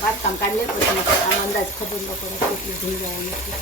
વાત કામ કાઢી લે પછી આનો અંદાજ ખબર ન પડે કેટલું ભીંજાવાનું છે.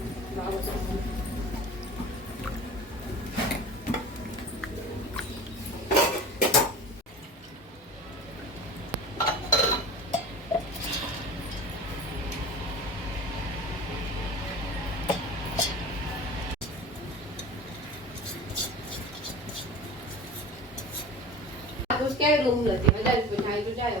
ક્યાંય રૂમ નથી બધા જાય તો જાય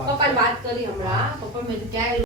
પપ્પાને વાત કરી હમણાં પપ્પા મેં ક્યાંય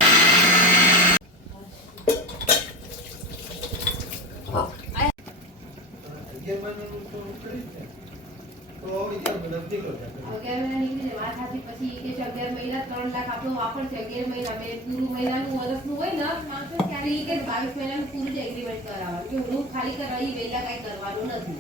પછી 11 મહિના 3 લાખ આપણો વાપરશે 11 મહિના બે પૂરું મહિનાનું વર્ષનું હોય ને માણસો ત્યારે એ કે 22 મહિનાનું પૂરું જ એગ્રીમેન્ટ કરાવવાનું કે રૂમ ખાલી કરવા એ વહેલા કઈ કરવાનું નથી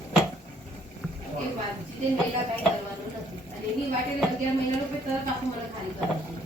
એ વાત જીતે વહેલા કઈ કરવાનું નથી અને એની માટે 11 મહિનાનું પછી તરત આખું મને ખાલી કરવાનું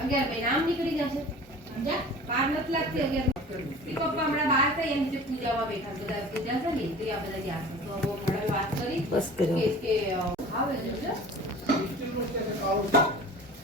11 મહિના આમ નીકળી જશે સમજ્યા પાર નથી લાગતી 11 પપ્પા હમણાં બહાર થઈ એમ જે પૂજામાં બેઠા બધા પૂજા કરી તો આ બધા ગયા તો હવે વાત કરી બસ કે આવે છે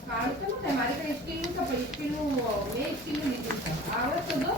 કાળું તો નતું મારે કઈ સ્ટીલનું તો પણ સ્ટીલનું મેં સ્ટીલનું લીધું છે આવે તો દો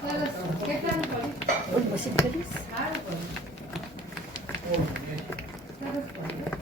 સરસ કેટલાનું પડ્યું ઓલ મશીન કરીશ સારું પડ્યું સરસ પડ્યું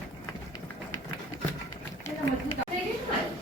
એના મજબૂત આપણે કેટલું મારું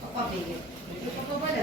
પપ્પા પી ગયા પપ્પા બોલે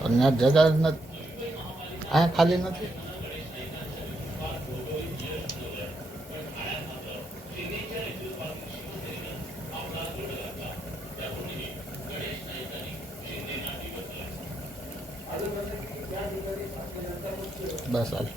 અહીંયા જગા નથી અહીંયા ખાલી નથી બસ હાલ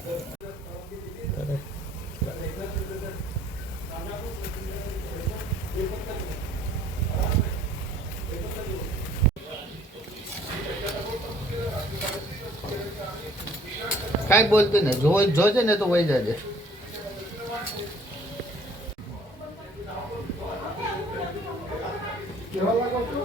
કાંઈ બોલતી ને જોજે ને તો વહી જાજે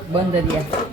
બંધ રહ્યા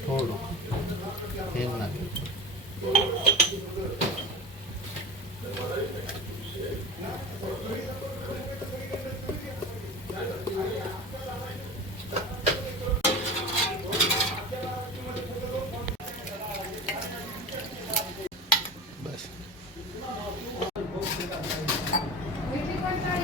થોડું તેલ નાખ્યું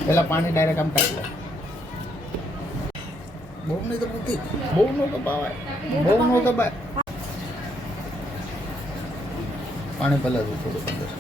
પેલા પાણી ડાયરેક્ટ આમ કાઢી લે બહુ નહીં તો પૂછી બહુ નો દબાવાય બહુ નો દબાય પાણી પહેલા થોડું અંદર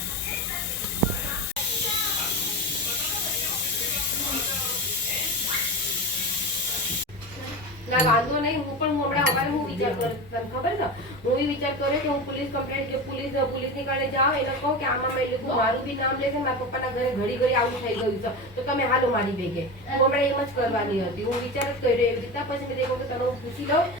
ના વાંધો નહીં હું પણ હમણાં અમારે હું વિચાર કરું તમને ખબર છે હું એ વિચાર કર્યો કે હું પોલીસ કમ્પ્લેન્ટ કે પોલીસની કારણે જાઉં એને કહું કે આમાં મેં લીધું મારું બી નામ લેશે મારા પપ્પાના ઘરે ઘડી ઘડી આવું થઈ ગયું છે તો તમે હાલો મારી ભેગે હું હમણાં એમ જ કરવાની હતી હું વિચાર જ કર્યો એવી રીતના પછી મેં દેખો કે તને હું પૂછી લઉં